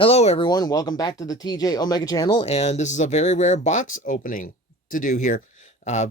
Hello everyone, welcome back to the TJOmega channel, and this is a very rare box opening to do here. Uh,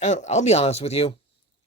I'll be honest with you,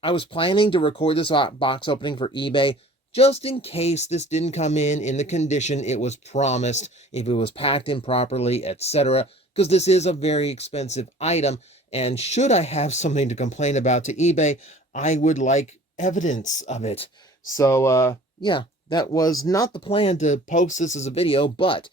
I was planning to record this box opening for eBay just in case this didn't come in the condition it was promised, if it was packed improperly, etc. Because this is a very expensive item, and should I have something to complain about to eBay, I would like evidence of it. So, yeah. That was not the plan to post this as a video, but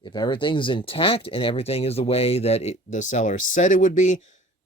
if everything's intact and everything is the way that the seller said it would be,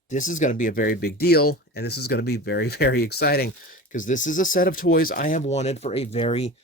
this is going to be a very big deal, and this is going to be very, very exciting, because this is a set of toys I have wanted for a very,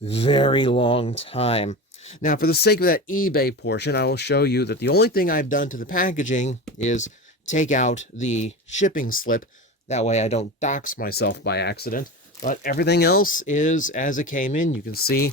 very long time. Now, for the sake of that eBay portion, I will show you that the only thing I've done to the packaging is take out the shipping slip. That way I don't dox myself by accident. But everything else is as it came in. You can see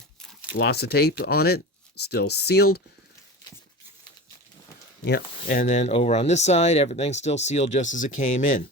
lots of tape on it, still sealed. Yep, and then over on this side, everything's still sealed just as it came in.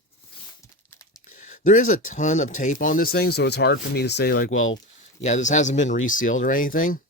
There is a ton of tape on this thing, so it's hard for me to say, like, well, yeah, this hasn't been resealed or anything.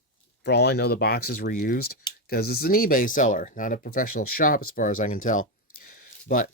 For all I know, the box is reused, because it's an eBay seller, not a professional shop as far as I can tell. But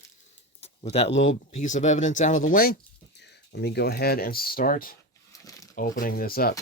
with that little piece of evidence out of the way, let me go ahead and start opening this up.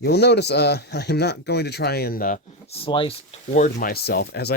You'll notice I'm not going to try and slice toward myself as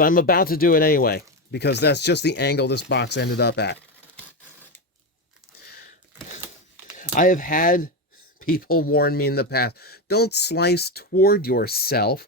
I'm about to do it anyway, because that's just the angle this box ended up at. I have had people warn me in the past, don't slice toward yourself.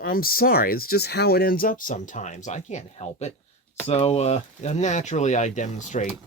I'm sorry, it's just how it ends up sometimes. I can't help it. So, naturally I demonstrate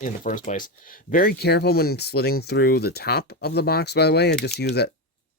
in the first place. Very careful when slitting through the top of the box, by the way. I just use that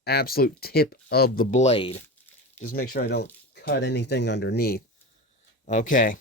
absolute tip of the blade. Just make sure I don't cut anything underneath. Okay.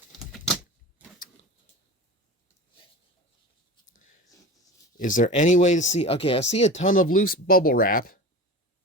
Is there any way to see? Okay, I see a ton of loose bubble wrap.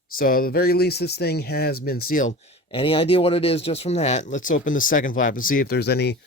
So, at the very least, this thing has been sealed. Any idea what it is just from that? Let's open the second flap and see if there's any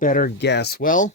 better guess. Well,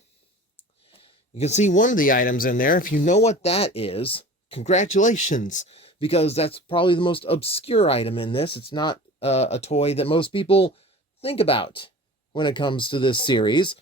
you can see one of the items in there. If you know what that is, congratulations, because that's probably the most obscure item in this. It's not a toy that most people think about when it comes to this series,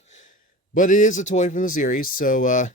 but it is a toy from the series, so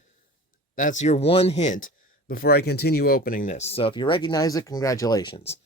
that's your one hint before I continue opening this. So if you recognize it, congratulations.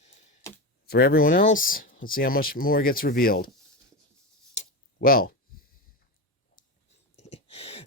For everyone else, let's see how much more gets revealed. Well,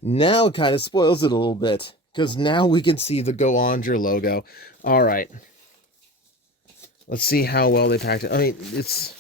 now it kind of spoils it a little bit, because now we can see the Go-Onger logo. All right. Let's see how well they packed it. I mean, it's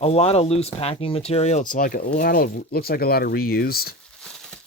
a lot of loose packing material. It's like looks like a lot of reused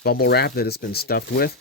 bubble wrap that it's been stuffed with.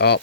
Oh.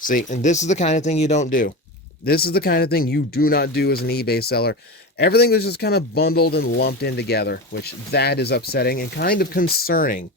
See, and this is the kind of thing you don't do. This is the kind of thing you do not do as an eBay seller. Everything was just kind of bundled and lumped in together, which that is upsetting and kind of concerning.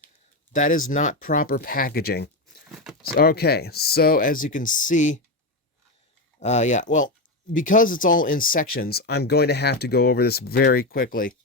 That is not proper packaging. Okay, so as you can see, yeah, well, because it's all in sections, I'm going to have to go over this very quickly.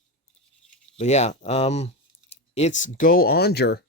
But yeah, it's Go-Onger,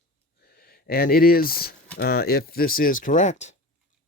and it is, if this is correct,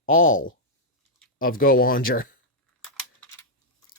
all of Go-Onger.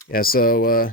Yeah, so,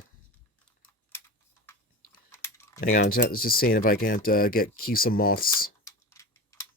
hang on, just seeing if I can't get Kisimoth's.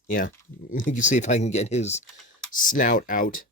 Yeah, you can see if I can get his snout out.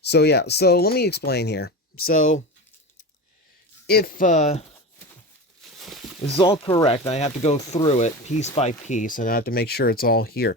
So, yeah, so let me explain here. So, if this is all correct, I have to go through it piece by piece, and I have to make sure it's all here.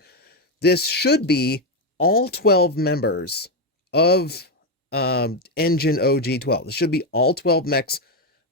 This should be all 12 members of Engine OG12. This should be all 12 mechs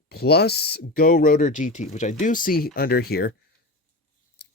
plus Go Rotor GT, which I do see under here.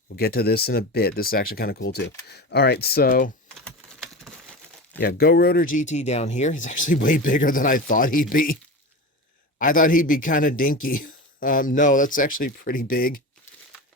We'll get to this in a bit. This is actually kind of cool too. All right, so yeah, Go Rotor GT down here. He's actually way bigger than I thought he'd be. I thought he'd be kind of dinky. No, that's actually pretty big.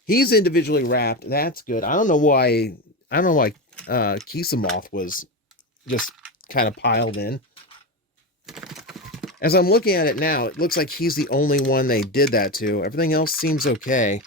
He's individually wrapped. That's good. I don't know why Kisimoth was just kind of piled in. As I'm looking at it now, it looks like he's the only one they did that to. Everything else seems okay.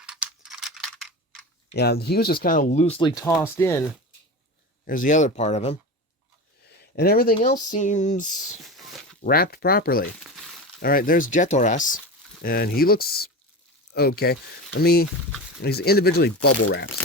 Yeah, he was just kind of loosely tossed in. There's the other part of him. And everything else seems wrapped properly. All right, there's Jetoras, and he looks okay. He's individually bubble wrapped.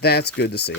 That's good to see.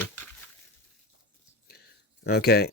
Okay,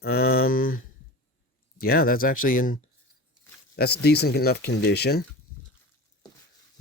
yeah, that's decent enough condition.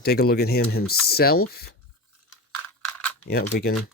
Take a look at him himself. Yeah, we can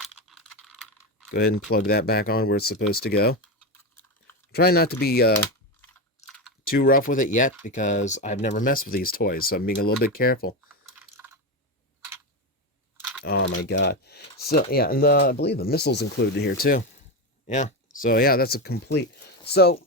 go ahead and plug that back on where it's supposed to go. Try not to be too rough with it yet, because I've never messed with these toys, so I'm being a little bit careful. Oh my god. So, yeah, and I believe the missile's included here, too. Yeah, so yeah, that's a complete... So,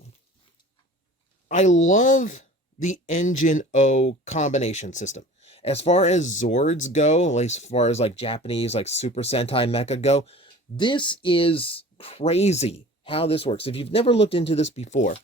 I love the Engine O combination system. As far as Zords go, as far as like Japanese, like Super Sentai Mecha go, this is crazy how this works. If you've never looked into this before,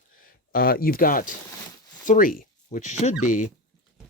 you've got 3, which should be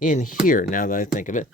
in here now that I think of it.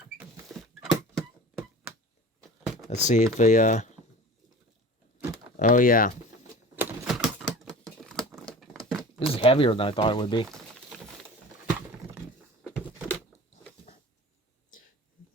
Let's see if they, oh yeah. This is heavier than I thought it would be.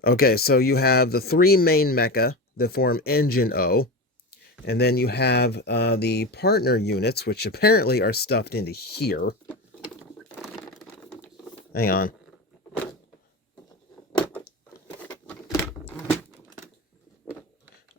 Okay, so you have the 3 main mecha that form Engine O, and then you have the partner units, which apparently are stuffed into here. Hang on.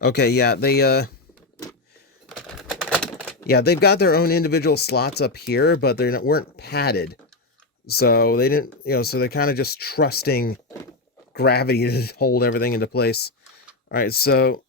Okay, yeah, they've got their own individual slots up here, but they weren't padded. So they didn't, so they're kind of just trusting gravity to hold everything into place. All right, so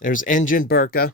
there's Engine Burka,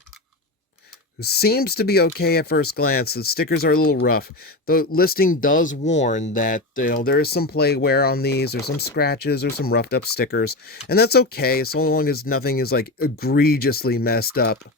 who seems to be okay at first glance. The stickers are a little rough. The listing does warn that there is some play wear on these, there's some scratches or some roughed up stickers, and that's okay so long as nothing is like egregiously messed up.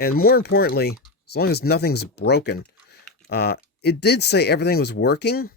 And more importantly, as long as nothing's broken. It did say everything was working.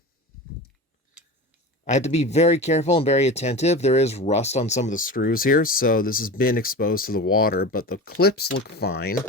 I had to be very careful and very attentive. There is rust on some of the screws here, so this has been exposed to the water, but the clips look fine.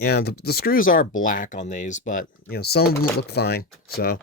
And the screws are black on these, but, some of them look fine, so.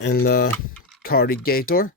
And the Cardigator.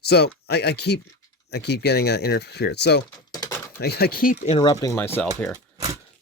So, I keep getting interfered. So, I keep interrupting myself here.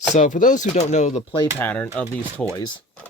So, for those who don't know the play pattern of these toys, I'm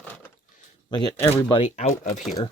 going to get everybody out of here.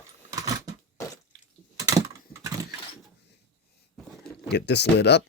Get this lid up.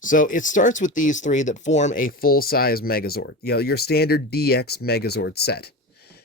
So, it starts with these 3 that form a full-size Megazord. Your standard DX Megazord set.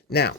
Now,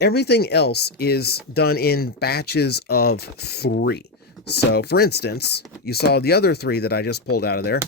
everything else is done in batches of 3. So, for instance, you saw the other 3 that I just pulled out of there.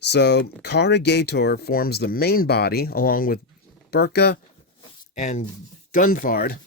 So, Cardigator forms the main body, along with Burka and Gunfard.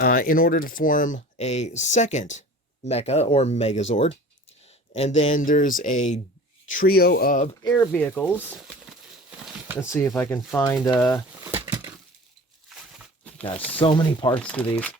In order to form a second mecha, or Megazord. And then there's a trio of air vehicles. Let's see if I can find, got so many parts to these.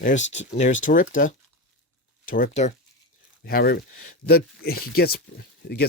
There's Toriptor. However, it gets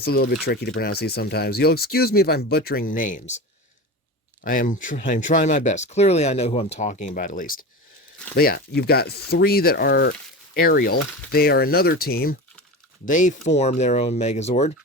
a little bit tricky to pronounce these sometimes. You'll excuse me if I'm butchering names. I'm trying my best. Clearly, I know who I'm talking about, at least. But yeah, you've got 3 that are aerial. They are another team. They form their own Megazord.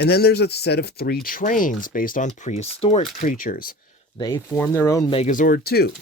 And then there's a set of 3 trains based on prehistoric creatures. They form their own Megazord, too.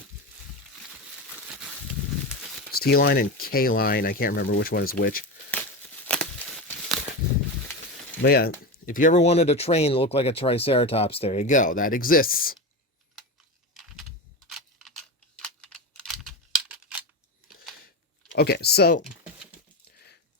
It's T-Line and K-Line. I can't remember which one is which. But yeah, if you ever wanted a train that looked like a Triceratops, there you go. That exists. Okay, so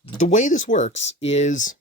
the way this works is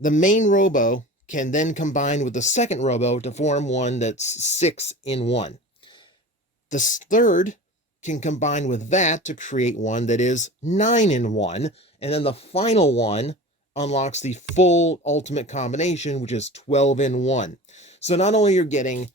the main robo can then combine with the second robo to form one that's 6 in 1. The third can combine with that to create one that is 9 in 1, and then the final one unlocks the full ultimate combination, which is 12 in 1. So not only you're getting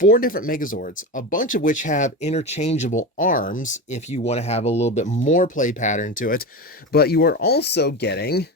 4 different Megazords, a bunch of which have interchangeable arms if you want to have a little bit more play pattern to it, but you are also getting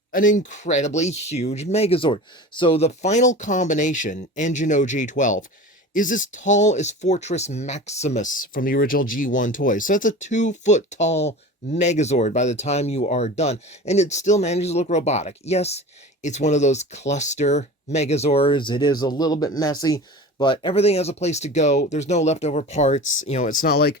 an incredibly huge Megazord. So the final combination, Engine G12, is as tall as Fortress Maximus from the original G1 toys. So that's a 2-foot tall Megazord by the time you are done, and it still manages to look robotic. Yes, it's one of those cluster Megazords. It is a little bit messy, but everything has a place to go. There's no leftover parts. You know, it's not like,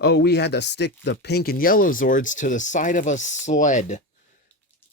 oh, we had to stick the pink and yellow Zords to the side of a sled.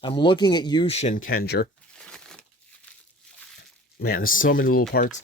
I'm looking at you, Shinkenger. Man, there's so many little parts.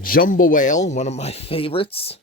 Jumbo Whale, one of my favorites.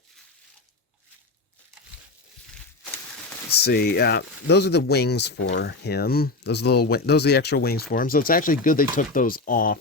Let's see. Those are the wings for him. Those are the extra wings for him. So it's actually good they took those off.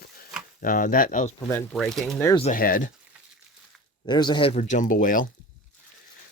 That helps prevent breaking. There's the head. There's the head for Jumbo Whale.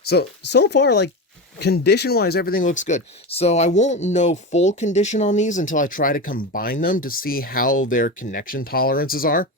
So far, like, condition-wise, everything looks good. So I won't know full condition on these until I try to combine them to see how their connection tolerances are.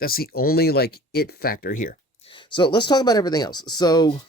That's the only, like, it factor here. So let's talk about everything else. So,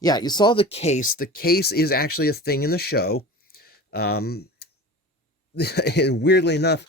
yeah, you saw the case. The case is actually a thing in the show. Weirdly enough,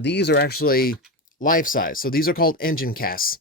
these are actually life-size. So these are called engine casts.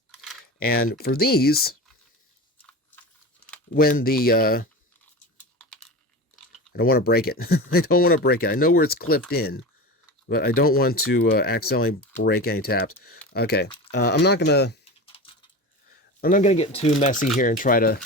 And for these, when the... I don't want to break it. I don't want to break it. I know where it's clipped in, but I don't want to accidentally break any tabs. Okay, I'm not gonna get too messy here and try to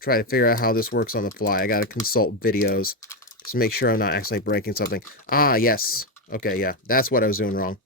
figure out how this works on the fly. I gotta consult videos just to make sure I'm not accidentally breaking something. Ah, yes. Okay, yeah, that's what I was doing wrong.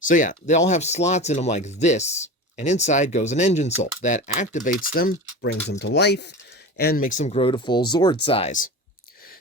So yeah, they all have slots in them like this, and inside goes an engine soul that activates them, brings them to life, and makes them grow to full Zord size.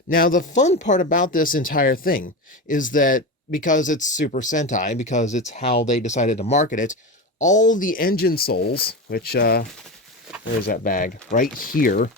Now, the fun part about this entire thing is that because it's Super Sentai, because it's how they decided to market it, all the engine souls, which, where's that bag? Right here.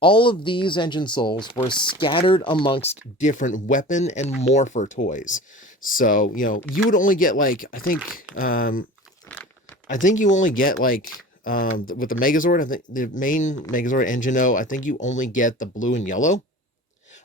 All of these engine souls were scattered amongst different weapon and morpher toys. So, you know, you would only get, like, I think you only get, like, with the Megazord, I think the main Megazord Engine O, I think you only get the blue and yellow.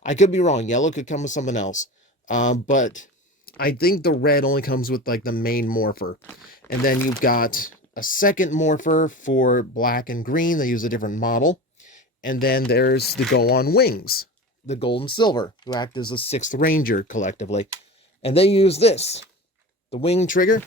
I could be wrong. Yellow could come with something else. But I think the red only comes with, like, the main morpher. And then you've got a second morpher for black and green. They use a different model. And then there's the Go-On Wings, the gold and silver, who act as a 6th Ranger collectively. And they use this, the wing trigger,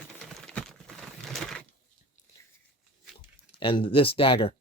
and this dagger.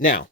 Now,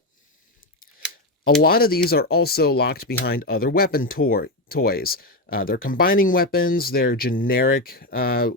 a lot of these are also locked behind other weapon toys. They're combining weapons. They're generic, a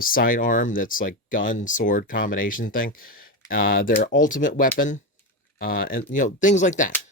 sidearm that's like gun, sword combination thing. Their ultimate weapon, and, you know, things like that.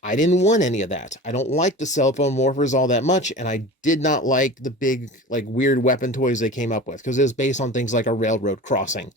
I didn't want any of that. I don't like the cell phone morphers all that much, and I did not like the big, like, weird weapon toys they came up with, because it was based on things like a railroad crossing.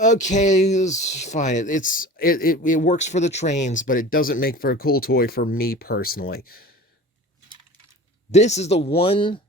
Okay, it's fine. It works for the trains, but it doesn't make for a cool toy for me personally. This is the one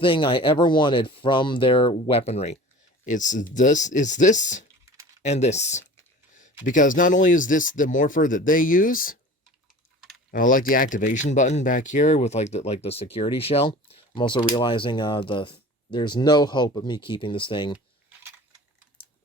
thing I ever wanted from their weaponry. It's this, and this. Because not only is this the morpher that they use, and I like the activation button back here with like the security shell. I'm also realizing there's no hope of me keeping this thing.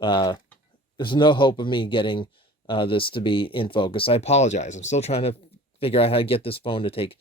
There's no hope of me getting this to be in focus. I apologize. I'm still trying to figure out how to get this phone to take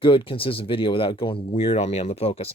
good, consistent video without going weird on me on the focus.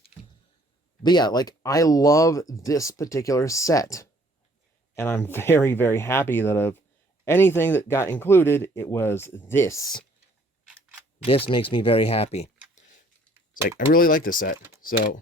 But yeah, like, I love this particular set. And I'm very, very happy that of anything that got included, it was this. This makes me very happy. It's like, I really like this set. So,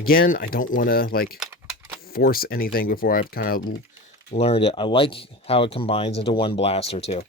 again, I don't want to, like, force anything before I've kind of learned it. I like how it combines into one blaster, too.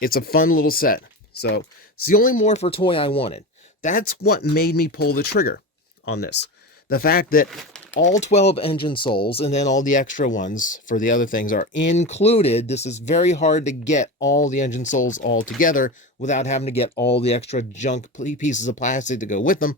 It's a fun little set. So, it's the only Morpher toy I wanted. That's what made me pull the trigger on this. The fact that all 12 engine souls and then all the extra ones for the other things are included. This is very hard to get all the engine souls all together without having to get all the extra junk pieces of plastic to go with them.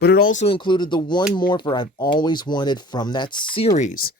but it also included the one Morpher I've always wanted from that series.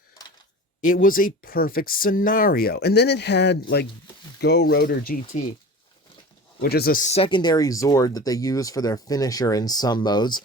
It was a perfect scenario. And then it had, like, Go Rotor GT, which is a secondary Zord that they use for their finisher in some modes.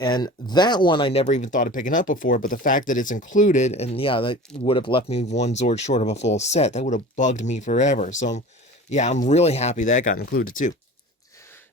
And that one I never even thought of picking up before, but the fact that it's included, and yeah, that would have left me one Zord short of a full set. That would have bugged me forever. So, yeah, I'm really happy that got included too.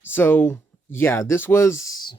So, yeah, this was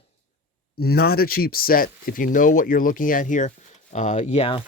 not a cheap set. If you know what you're looking at here, yeah,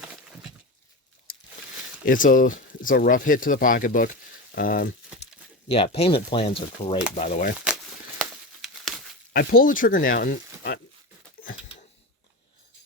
it's a rough hit to the pocketbook. Yeah, payment plans are great, by the way. I pull the trigger now, and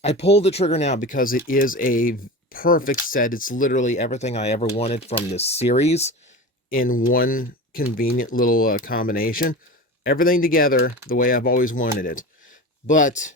I pull the trigger now because it is a perfect set. It's literally everything I ever wanted from this series in one convenient little combination. Everything together the way I've always wanted it. But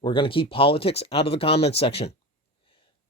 we're going to keep politics out of the comments section.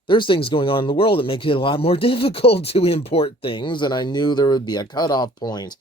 There's things going on in the world that make it a lot more difficult to import things, and I knew there would be a cutoff point.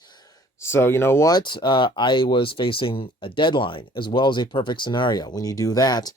So, you know what? I was facing a deadline as well as a perfect scenario. When you do that,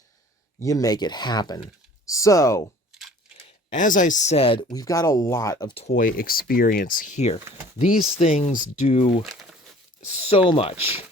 you make it happen. So, as I said, we've got a lot of toy experience here. These things do so much.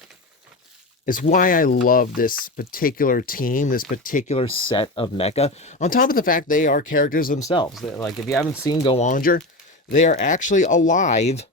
It's why I love this particular team, this particular set of mecha. On top of the fact they are characters themselves. Like, if you haven't seen Go-Onger, they are actually alive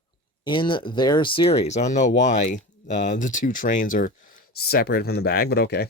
in their series. I don't know why the two trains are separated from the bag, but okay.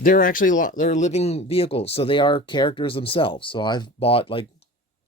They're actually they're living vehicles, so they are characters themselves. So I've bought like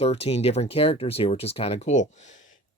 13 different characters here, which is kind of cool.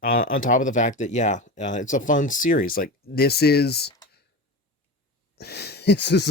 On top of the fact that, yeah, it's a fun series. Like, this is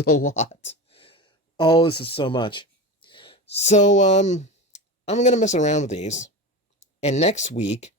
a lot. Oh, this is so much. So, I'm going to mess around with these. And next week,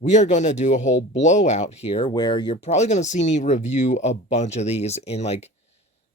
we are going to do a whole blowout here where you're probably going to see me review a bunch of these in, like,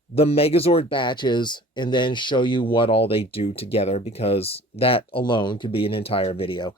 the Megazord batches and then show you what all they do together, because that alone could be an entire video.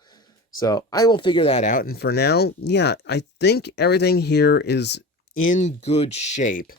So I will figure that out. And for now, yeah, I think everything here is in good shape.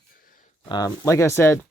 Like I said,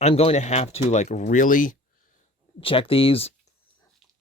I'm going to have to, like, really check these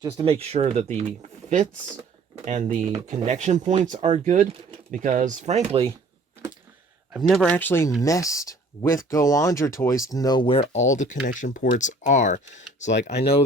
just to make sure that the fits and the connection points are good, because frankly, I've never actually messed with Go-Onger toys to know where all the connection ports are. So, like, I know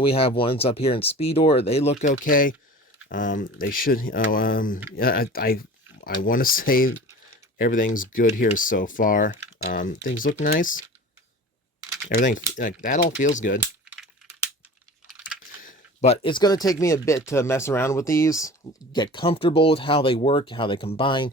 we have ones up here in Speedor. They look okay. They should, yeah, I want to say everything's good here so far. Things look nice. Everything, like, that all feels good. But it's going to take me a bit to mess around with these, get comfortable with how they work, how they combine,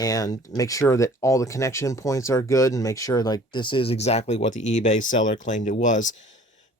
and make sure that all the connection points are good, and make sure, like, this is exactly what the eBay seller claimed it was.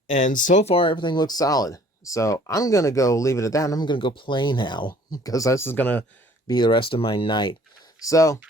And so far, everything looks solid. So I'm going to go leave it at that, and I'm going to go play now, because this is going to be the rest of my night. So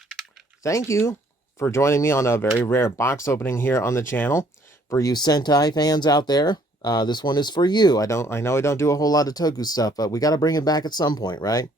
thank you for joining me on a very rare box opening here on the channel. For you Sentai fans out there, this one is for you. I know I don't do a whole lot of Toku stuff, but we got to bring it back at some point, right?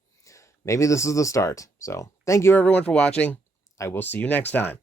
Maybe this is the start. So thank you everyone for watching. I will see you next time.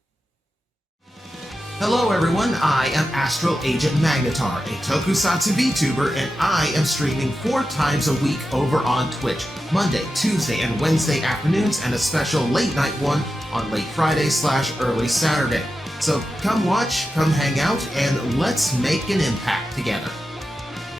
Hello everyone, I am Astral Agent Magnetar, a Tokusatsu VTuber, and I am streaming 4 times a week over on Twitch, Monday, Tuesday, and Wednesday afternoons, and a special late night one on late Friday/early Saturday. So come watch, come hang out, and let's make an impact together.